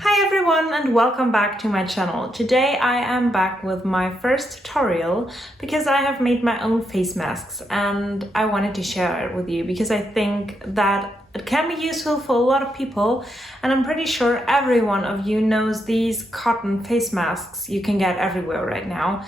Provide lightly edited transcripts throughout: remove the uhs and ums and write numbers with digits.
Hi everyone and welcome back to my channel. Today I am back with my first tutorial because I have made my own face masks and I wanted to share it with you because I think that it can be useful for a lot of people, and I'm pretty sure every one of you knows these cotton face masks you can get everywhere right now.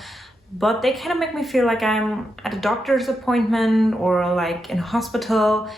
But they kind of make me feel like I'm at a doctor's appointment or like in a hospital,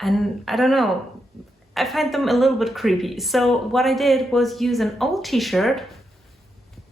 and I don't know, I find them a little bit creepy. So what I did was use an old t-shirt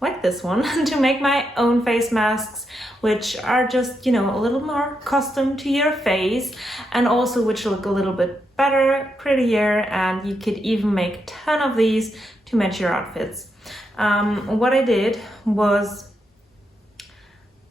like this one to make my own face masks, which are just, a little more custom to your face and also which look a little bit better, prettier, and you could even make a ton of these to match your outfits. What I did was,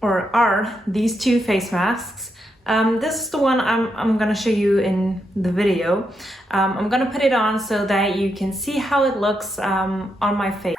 or are, these two face masks. This is the one I'm gonna show you in the video. I'm gonna put it on so that you can see how it looks on my face.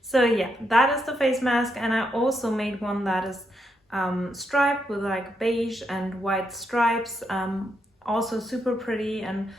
So yeah, that is the face mask, and I also made one that is striped with like beige and white stripes, also super pretty, and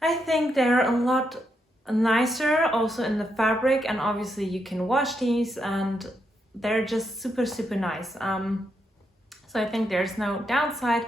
I think they're a lot nicer also in the fabric, and obviously you can wash these and they're just super nice. So I think there's no downside.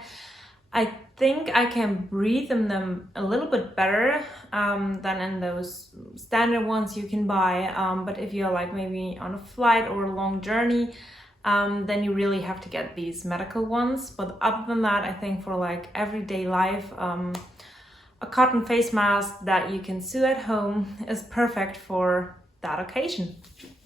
I think I can breathe in them a little bit better than in those standard ones you can buy, but if you're like maybe on a flight or a long journey, then you really have to get these medical ones. But other than that, I think for like everyday life, a cotton face mask that you can sew at home is perfect for that occasion.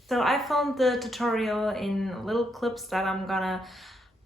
So I filmed the tutorial in little clips that I'm gonna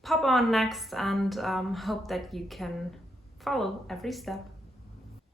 pop on next, and hope that you can follow every step.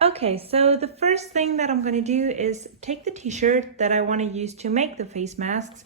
Okay, so the first thing that I'm gonna do is take the t-shirt that I wanna use to make the face masks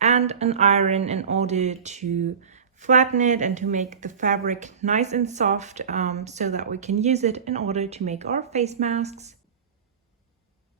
and an iron in order to flatten it and to make the fabric nice and soft, so that we can use it in order to make our face masks.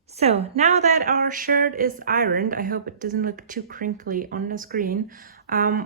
So now that our shirt is ironed, I hope it doesn't look too crinkly on the screen,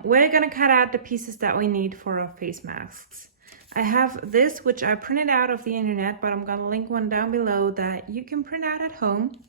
we're gonna cut out the pieces that we need for our face masks. I have this, which I printed out of the internet, but I'm gonna link one down below that you can print out at home.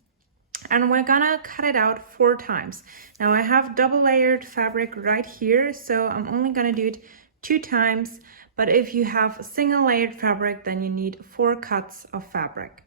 And we're gonna cut it out 4 times. Now I have double layered fabric right here, so I'm only gonna do it 2 times, but if you have single layered fabric, then you need 4 cuts of fabric.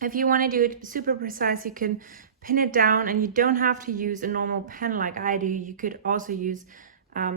If you want to do it super precise, you can pin it down, and you don't have to use a normal pen like I do. You could also use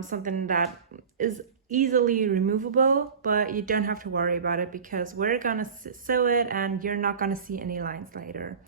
something that is easily removable, but you don't have to worry about it because we're gonna sew it and you're not gonna see any lines later.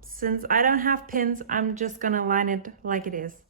Since I don't have pins, I'm just gonna line it like it is.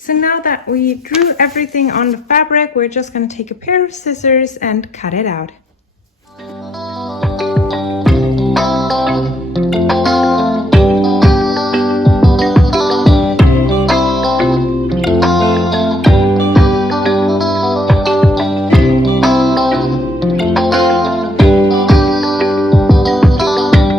So now that we drew everything on the fabric, we're just going to take a pair of scissors and cut it out.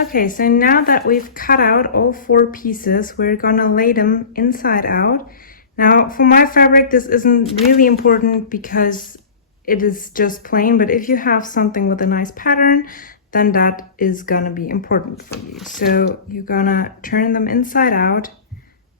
Okay, so now that we've cut out all 4 pieces, we're gonna lay them inside out. Now, for my fabric, this isn't really important because it is just plain, but if you have something with a nice pattern, then that is gonna be important for you. So you're gonna turn them inside out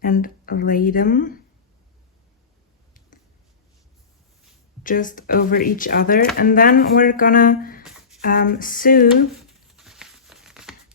and lay them just over each other, and then we're gonna sew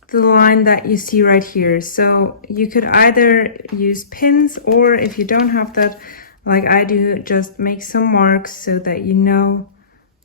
the line that you see right here. So you could either use pins, or if you don't have that, like I do, just make some marks so that you know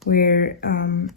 where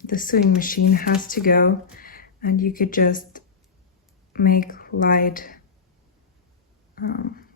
the sewing machine has to go, and you could just make light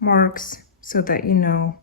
marks so that you know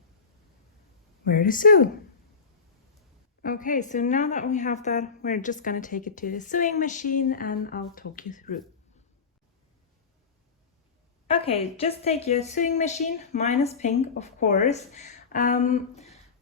where to sew. Okay, so now that we have that, we're just gonna take it to the sewing machine and I'll talk you through. Okay, just take your sewing machine, mine is pink, of course, and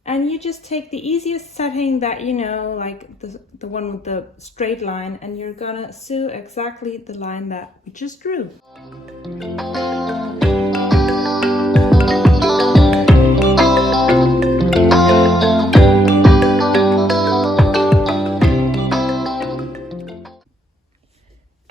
you just take the easiest setting that you know, like the one with the straight line, and you're gonna sew exactly the line that we just drew.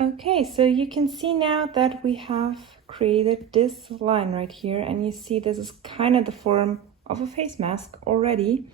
Okay, so you can see now that we have created this line right here, and you see this is kind of the form of a face mask already.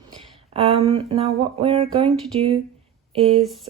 Now what we're going to do is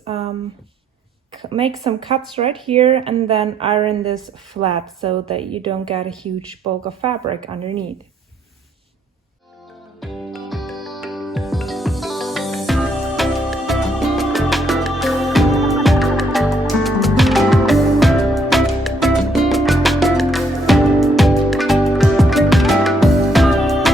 make some cuts right here and then iron this flat so that you don't get a huge bulk of fabric underneath.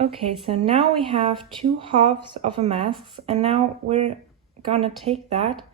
Okay, so now we have two halves of a mask, and now we're gonna take that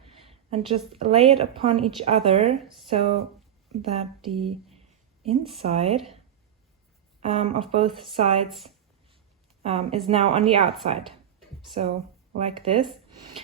and just lay it upon each other so that the inside of both sides is now on the outside. So like this.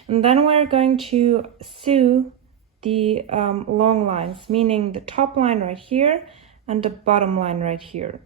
And then we're going to sew the long lines, meaning the top line right here and the bottom line right here.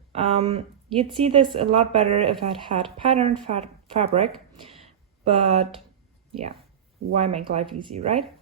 You'd see this a lot better if I'd had patterned fabric, but yeah, why make life easy, right?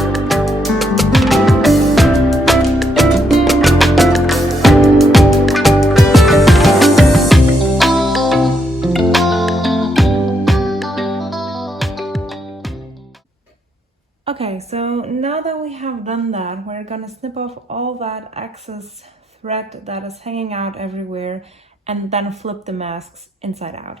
Okay, so now that we have done that, we're gonna snip off all that excess thread that is hanging out everywhere and then flip the masks inside out.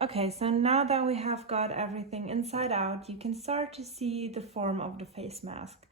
Okay, so now that we have got everything inside out, you can start to see the form of the face mask.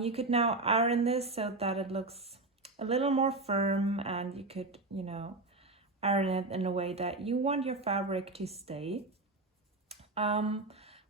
You could now iron this so that it looks a little more firm, and you could, you know, iron it in a way that you want your fabric to stay,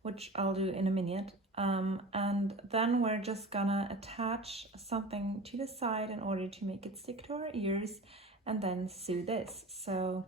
which I'll do in a minute. And then we're just gonna attach something to the side in order to make it stick to our ears and then sew this. So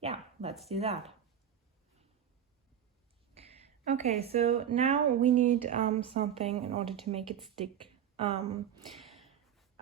yeah, let's do that. Okay, so now we need something in order to make it stick on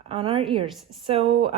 our ears. So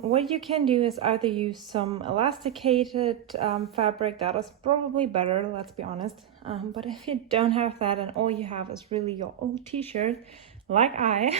what you can do is either use some elasticated fabric, that is probably better, let's be honest. But if you don't have that and all you have is really your old t-shirt, like I,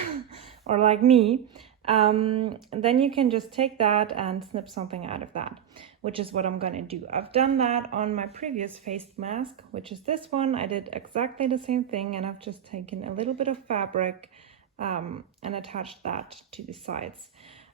or like me, then you can just take that and snip something out of that, which is what I'm gonna do. I've done that on my previous face mask, which is this one. I did exactly the same thing, and I've just taken a little bit of fabric and attached that to the sides.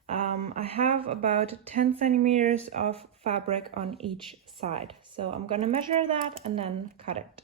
I have about 10 centimeters of fabric on each side. So I'm gonna measure that and then cut it.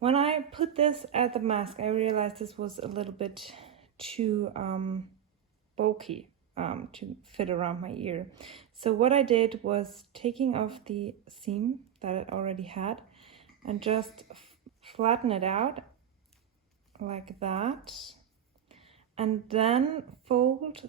When I put this at the mask, I realized this was a little bit too bulky to fit around my ear. So what I did was taking off the seam that it already had and just flatten it out like that, and then fold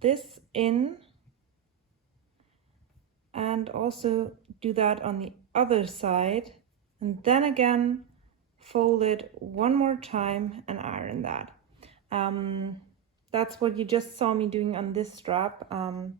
this in and also do that on the other side, and then again fold it one more time and iron that. That's what you just saw me doing on this strap, and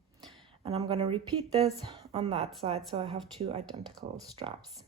I'm gonna repeat this on that side, so I have two identical straps.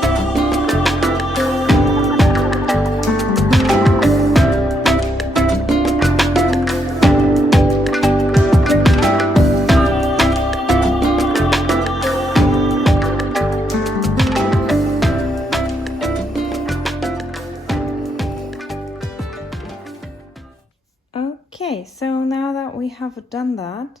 Okay, so now that we have done that,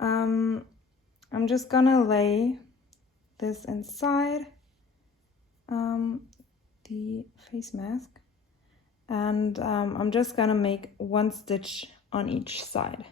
I'm just gonna lay this inside the face mask, and I'm just gonna make one stitch on each side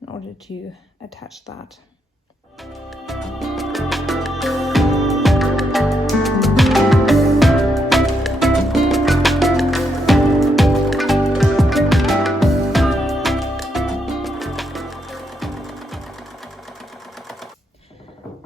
in order to attach that.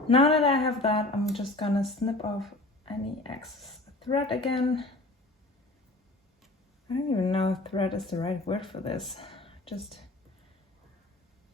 Now that I have that, I'm just gonna snip off any excess thread again. I don't even know if thread is the right word for this. Just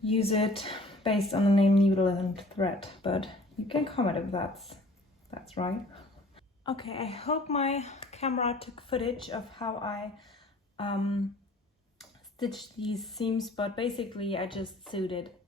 use it based on the name needle and thread, but you can comment if that's right. Okay, I hope my camera took footage of how I stitched these seams, but basically I just sewed it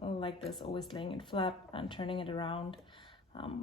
like this, always laying it flat and turning it around.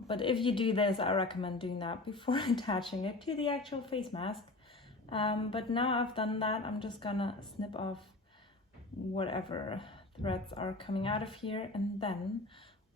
But if you do this, I recommend doing that before attaching it to the actual face mask. But now I've done that, I'm just gonna snip off whatever threads are coming out of here, and then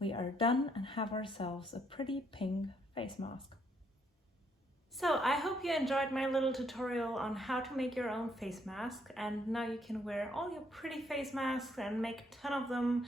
we are done and have ourselves a pretty pink face mask. So I hope you enjoyed my little tutorial on how to make your own face mask, and now you can wear all your pretty face masks and make a ton of them.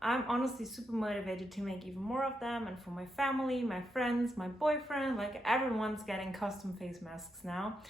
I'm honestly super motivated to make even more of them, and for my family, my friends, my boyfriend, like everyone's getting custom face masks now.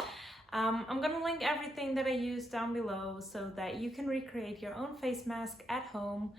I'm gonna link everything that I use down below so that you can recreate your own face mask at home,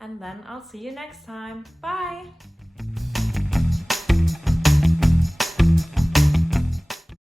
and then I'll see you next time. Bye!